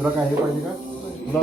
तुला काय हे पाहिजे का तुला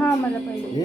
हा मला पाहिजे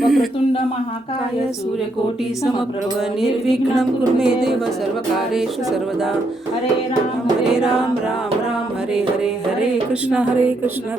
वक्रतुंड महाकाय सूर्यकोटि समप्रभ निर्विघ्नं कुरु मे देव सर्वकार्येषु सर्वदा हरे राम राम राम हरे हरे हरे कृष्ण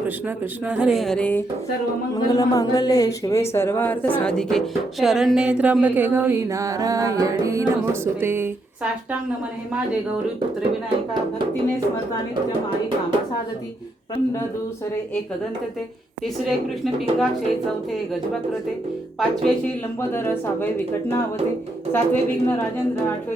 कृष्ण कृष्ण हरे हरे मंगलमांगल्ये शिवे सर्वार्थ साधिके शरण्ये त्र्यंबके गौरी नारायणी नमोस्तुते साष्टांग नमन हे माझे गौरी पुत्र विनायका भक्तीने स्मरता नित्य माई कामा साधती खंड दुसरे एकदंतते तिसरे कृष्ण पिंगाक्षे चौथे गजवक्रते पाचवेशी लंबोदर सहावे विकटनावते सातवे विघ्न राजेंद्र आठवे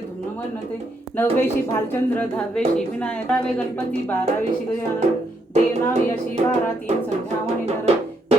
धूम्रवर्णते नववेशी भालचंद्र दहावेशी विनायक 12वे गणपती 12वीशी गजानन देवनाव यशी 12 3 संध्यावाणी नर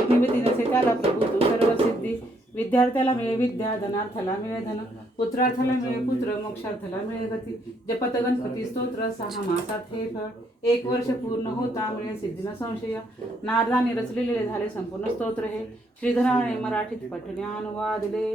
निमित्ती नसे त्याला प्रभू तू सर्व सिद्धी विद्यार्थ्याला मिळे विद्या धनार्थाला मिळे धन पुत्रार्थाला मिळे पुत्र मोक्षार्थाला मिळे गती जपत गणपती स्तोत्र 6 मासात हे फळ 1 वर्ष पूर्ण होता मिळे सिद्धी न संशय नारदाने रचलेले झाले संपूर्ण स्तोत्र हे श्रीधराने मराठीत पठण्यानुवादले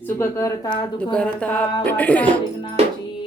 सुख करता दुःख करता वाचा विघ्नाची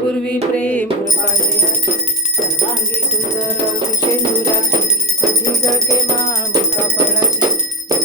पूर्वी प्रेम कृपादयाची सर्वांगी सुंदर शेंदुराची कधी जळके माळ मुका फळाची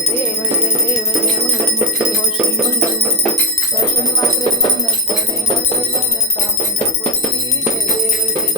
देव जय देव जय मंगलमूर्ती हो श्री मंगलमूर्ती दर्शन मात्रे मन पणे मात्रे मन कामना पूर्ती जय देव जय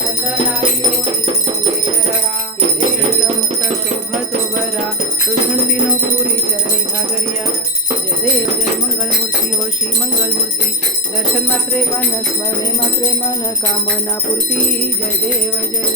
चंदनाई ओळी सुंदरा हिरे मुक्त शोभतो बरा तुझंतीनो पुरी चरणी घागरिया जय देव जय मंगलमूर्ती हो श्री मंगलमूर्ती दर्शन मात्रे मन स्मरणे मात्रे मन कामना पूर्ती जय देव जय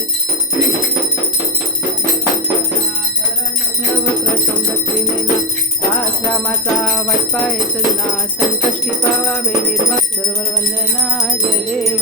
नवक्रतुंडत्रिनेना दास रामाचा वाटपाय सजना संकष्टी पावावे निर्मळ सर्वर वंदना जय देव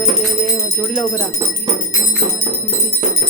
जोडीला उभं राहा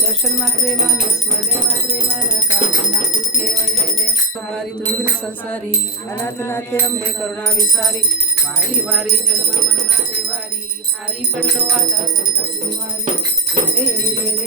दर्शन मात्रे मन स्मरणे मात्रे मन कामना पूर्ती जय देव वारी तुझी संसारी अनाथ नाथे अंबे करुणा विस्तारी वारी वारी जन्म मरणाचे वारी हारी पडलो आता संकट निवारी जय देव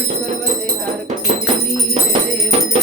ईश्वर वंदे तारक संजीवनी जय देव जय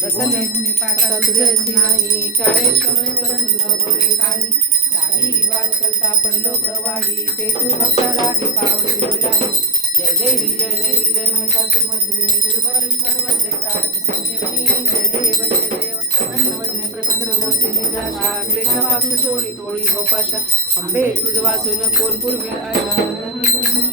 प्रसन्न होणे पाता तुझसी नाही चाळे श्रमणे परंतु न बोले काही काही वाद करता पडलो प्रवाही ते तू भक्ता लागे पावन शिरोलाई जय देवी जय महिषासुर मर्दिनी सुरवरेश्वर वंदे तारक संजीवनी जय देव प्रसन्न वदने प्रसन्न होते निराशा क्लेशापासून टोळी टोळी गोपाशा अंबे तुझ वाचून कोण पूर्वी आला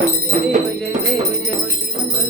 जय देव जय हो श्री मंगल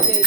जय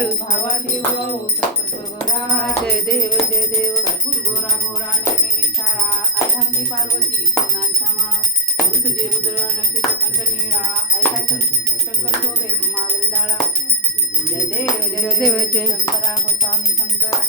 देव भावाची जय देव कर्पूर गोरा घोडा नेहमी शाळा अर्धांगी पार्वती सोनांच्या माळा तुझे उदळ नक्षत्र कंठ निळा ऐसा शंकर शोभे मावरी लाळा जय देव जय शंकरा हो स्वामी शंकर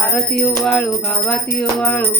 आरती वाळू भावाती वाळू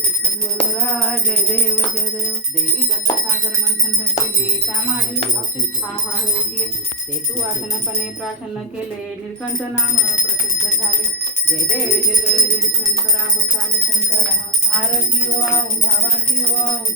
जय देव देवी दत्त सागर मंथन केले त्यामागील उठले ते तू आसनपणे प्राशन केले निरकंठ नाम प्रसिद्ध झाले जय देव शंकरा हो स्वामी शंकरा आरती वाळू भावाती वाळू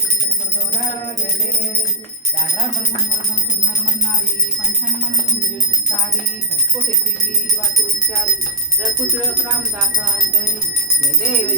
गौरा जय देव राजा सुंदर म्हणणारी पंचांग म्हणून सुतारी कोटेची वीर वाचे उच्चारी रघुत्र रामदास अंतरी जय देव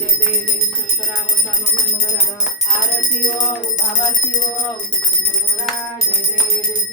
शंकरा हो स्वामी शंकरा आरती वाळू भावाती वाळू गौरा जय देव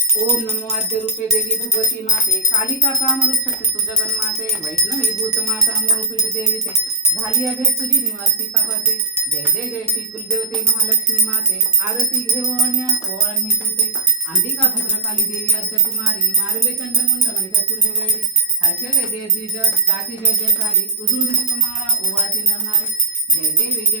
ओम नमो आद्य रूपे देवी भगवती माते कालिका कामरूप शक्ती तू जगन्माते वैष्णवी भूत माता मूळपीठ देवी ते झाली भेट तुझी निवासी पापाते जय श्री कुलदेवते महालक्ष्मी माते आरती घेवण्या ओवाळणी तुते अंबिका भद्रकाली देवी आद्य कुमारी मारले चंडमुंड महिषासुर हे वैरी हर्षले देवी जग गाती जय जयकारी उजळून दीपमाळा ओवाळती नरणारी जय देवी जय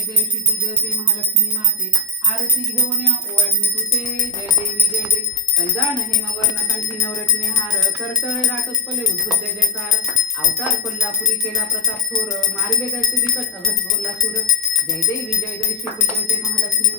देवी श्री कुलदेवते महालक्ष्मी माते आरती घेऊन या ओवाळणी तुते जय देवी जय देवी पैजान हेमवर्ण कंठी नवरत्ने हार करतळे रातोत्पले उद्भुत जय जयकार अवतार कोल्हापुरी केला प्रताप थोर मार्गे दैत्य बिकट अघट बोलला सूर जय देवी श्री कुलदेवते महालक्ष्मी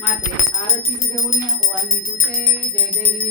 माते आरती घेऊन या ओवाळणी तुते जय देवी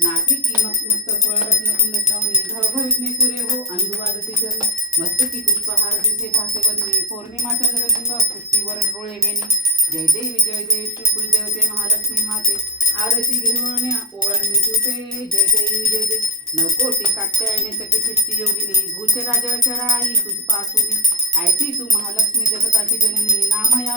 नासिकी मुक्त फळ रत्न कुंड श्रवणी घवघवितने पुरे हो अंधुवादती चरणी मस्तकी पुष्पहार दिसे भासे वदनी पौर्णिमा चंद्रलिंग पुष्टीवर डोळे वेणी जय देवी श्री कुलदेवते महालक्ष्मी माते आरती घेऊन ओळणी तुते जय देवी नवकोटी कात्यायने चतुष्टी योगिनी भूष राजचराई तुझ पासूनी ऐसी तू महालक्ष्मी जगताची जननी नाम या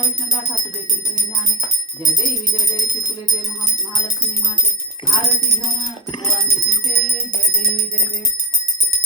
विष्णुदासा तुझे चिंतनी ध्याने जय देवी श्री कुलदेवते महालक्ष्मी माते आरती घेऊन ओळणी तुते जय देवी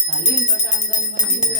कालीन लोटांगण मंदिर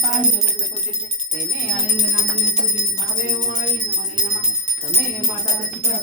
पाहिजे रूपे तुझे तेने आलिंगनाने तुझी भावे ओळीन मने नमा तमे माता चित्रा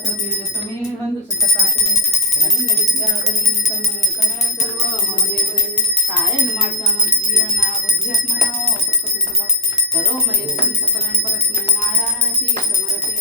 तमे बंधु सतकातमे रविंद्र विद्याधर तमे सर्व मदेव कायन माता मंत्री नाव बुद्ध्यात्मना प्रकट सभा करो मय सकलन परस्मै नारायणाची समरते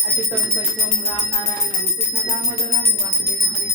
अच्युतं सत्यं राम नारायणं कृष्ण दामोदरं वासुदेव हरे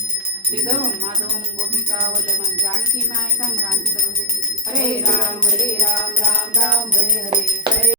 श्रीधरं माधवं गोपिका वल्लभं जानकी नायकं रामचंद्र हरे राम राम राम हरे हरे हरे